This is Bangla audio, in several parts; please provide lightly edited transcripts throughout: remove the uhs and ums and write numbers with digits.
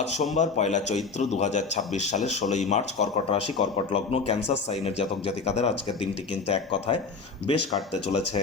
আজ সোমবার পয়লা চৈত্র 2026 সালের 16ই মার্চ, কর্কট রাশি, কর্কট লগ্ন, ক্যান্সার সাইনের জাতক জাতিকাদের আজকের দিনটি কিন্তু এক কথায় বেশ কাটতে চলেছে।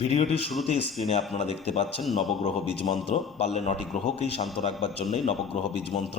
ভিডিওটির শুরুতেই স্ক্রিনে আপনারা দেখতে পাচ্ছেন নবগ্রহ বীজ মন্ত্র। পারলে 9টি গ্রহকেই শান্ত রাখবার জন্যই নবগ্রহ বীজ মন্ত্র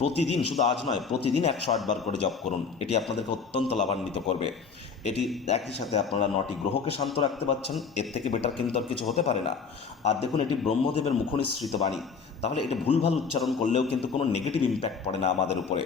প্রতিদিন, শুধু আজ নয়, প্রতিদিন 108 বার করে জপ করুন। এটি আপনাদেরকে অত্যন্ত লাভান্বিত করবে। এটি একই সাথে আপনারা 9টি গ্রহকে শান্ত রাখতে পারছেন, এর থেকে বেটার কিন্তু আর কিছু হতে পারে না। আর দেখুন, এটি ব্রহ্মদেবের মুখনিসৃত বাণী, তাহলে এটা ভুলভাল উচ্চারণ করলেও কিন্তু কোনো নেগেটিভ ইম্প্যাক্ট পড়ে না আমাদের উপরে।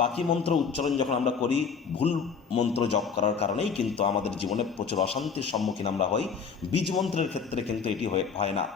বাকি মন্ত্র উচ্চারণ যখন আমরা করি, ভুল মন্ত্র জপ করার কারণেই কিন্তু আমাদের জীবনে প্রচুর অশান্তির সম্মুখীন আমরা হই। বীজ মন্ত্রের ক্ষেত্রে কিন্তু এটি হয় না।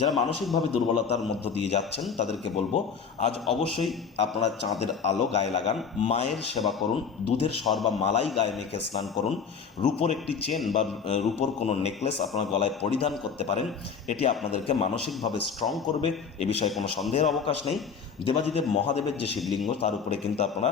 যারা মানসিকভাবে দুর্বলতার মধ্য দিয়ে যাচ্ছেন তাদেরকে বলবো, আজ অবশ্যই আপনারা চাঁদের আলো গায়ে লাগান, মায়ের সেবা করুন, দুধের সর বা মালাই গায়ে মেখে স্নান করুন, রূপোর একটি চেন বা রূপোর কোনো নেকলেস আপনারা গলায় পরিধান করতে পারেন। এটি আপনাদেরকে মানসিকভাবে স্ট্রং করবে, এ বিষয়ে কোনো সন্দেহের অবকাশ নেই। দেবাদিদেব মহাদেবের যে শিবলিঙ্গ, তার উপরে কিন্তু আপনারা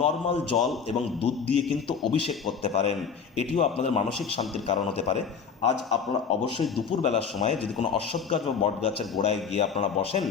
নর্মাল জল এবং দুধ দিয়ে কিন্তু অভিষেক করতে পারেন। এটিও আপনাদের মানসিক শান্তির কারণ হতে পারে। আজ আপনারা অবশ্যই দুপুরবেলার সময়ে যদি কোনো অশ্বত্থ গাছ বা বট গাছের গোড়ায় গিয়ে আপনারা বসেন,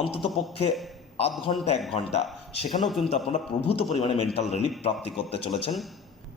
অন্তত পক্ষে আধ ঘন্টা 1 ঘন্টা, সেখানেও কিন্তু আপনারা প্রভূত পরিমাণে মেন্টাল রিলিফ প্রাপ্তি করতে চলেছেন।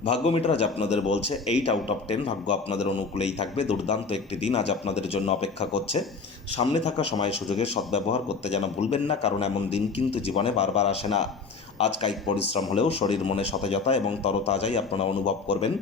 ভাগ্য মিটার আজ আপনাদের বলছে 8 আউট অফ 10 ভাগ্য আপনাদের অনুকূলেই থাকবে। দুর্দান্ত একটি দিন আজ আপনাদের জন্য অপেক্ষা করছে। সামনে থাকা সময় সুযোগের সদ্ব্যবহার করতে যেন ভুলবেন না, কারণ এমন দিন কিন্তু জীবনে বারবার আসে না। আজ কায়িক পরিশ্রম হলেও শরীর মনে সতেজতা এবং তরতাজাই আপনারা অনুভব করবেন।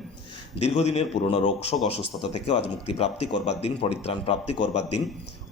দীর্ঘদিনের পুরনো রোগশোক অসুস্থতা থেকেও আজ মুক্তি প্রাপ্তি করবার দিন, পরিত্রাণ প্রাপ্তি করবার দিন।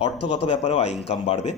অর্থগত ব্যাপারেও আয় ইনকাম বাড়বে।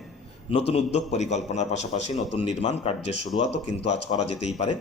নতুন উদ্যোগ পরিকল্পনার পাশাপাশি নতুন নির্মাণ কার্যের শুরুয়াতও কিন্তু আজ করা যেতেই পারে।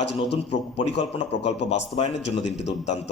আজ নতুন পরিকল্পনা প্রকল্প বাস্তবায়নের জন্য দিনটি দুর্দান্ত।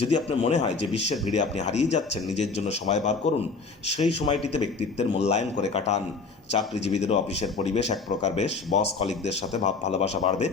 যদি আপনার মনে হয় যে বিশ্বের ভিড়ে আপনি হারিয়ে যাচ্ছেন, নিজের জন্য সময় বার করুন। সেই সময়টিতে ব্যক্তিত্বের মূল্যায়ন করে কাটান। চাকরিজীবীদেরও অফিসের পরিবেশ এক প্রকার বেশ। বস কলিগদের সাথে ভাব ভালোবাসা বাড়বে।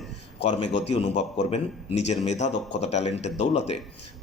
কর্মে গতি অনুভব করবেন। নিজের মেধা, দক্ষতা, ট্যালেন্টের দৌলতে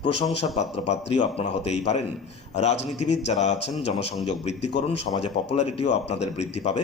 প্রশংসার পাত্রপাত্রীও আপনারা হতেই পারেন। রাজনীতিবিদ যারা আছেন, জনসংযোগ বৃদ্ধি করুন। সমাজে পপুলারিটিও আপনাদের বৃদ্ধি পাবে।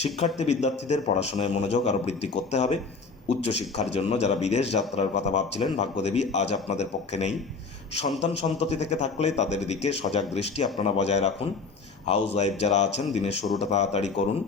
শিক্ষার্থী বিদ্যার্থীদের পড়াশোনায় মনোযোগ আরও বৃদ্ধি করতে হবে। উচ্চশিক্ষার জন্য যারা বিদেশ যাত্রার কথা ভাবছিলেন, ভাগ্যদেবী আজ আপনাদের পক্ষে নেই। সন্তান সন্ততি থেকে থাকলে তাদের দিকে সজাগ দৃষ্টি আপনারা বজায় রাখুন। হাউস ওয়াইফ যারা আছেন, দিনের শুরুটা তাড়াতাড়ি করুন।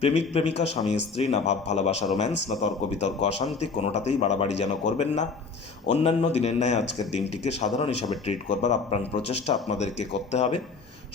প্রেমিক প্রেমিকা, স্বামী স্ত্রী, না ভাব ভালোবাসা, রোম্যান্স, না তর্ক বিতর্ক, অশান্তি, কোনোটাতেই বাড়াবাড়ি যেন করবেন না। অন্যান্য দিনের ন্যায় আজকের দিনটিকে সাধারণ হিসাবে ট্রিট করবার আপ্রাণ প্রচেষ্টা আপনাদেরকে করতে হবে।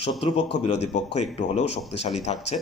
শত্রুপক্ষ বিরোধী পক্ষ একটু হলেও শক্তিশালী থাকছে।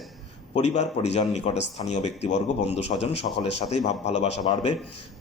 পরিবার পরিজন, নিকটে স্থানীয় ব্যক্তিবর্গ, বন্ধু স্বজন সকলের সাথেই ভাব ভালোবাসা বাড়বে।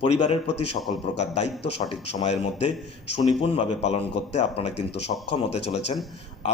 পরিবারের প্রতি সকল প্রকার দায়িত্ব সঠিক সময়ের মধ্যে সুনিপুণভাবে পালন করতে আপনারা কিন্তু সক্ষম হতে চলেছেন।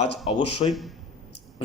আজ অবশ্যই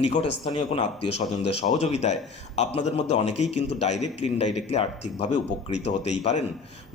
নিকট স্থানীয় কোনো আত্মীয় স্বজনদের সহযোগিতায় আপনাদের মধ্যে অনেকেই কিন্তু ডাইরেক্টলি ইনডাইরেক্টলি আর্থিকভাবে উপকৃত হতেই পারেন।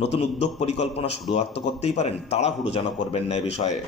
নতুন উদ্যোগ পরিকল্পনা শুরুয়াত করতেই পারেন। তাড়াহুড়ো যেন করবেন না এ বিষয়ে।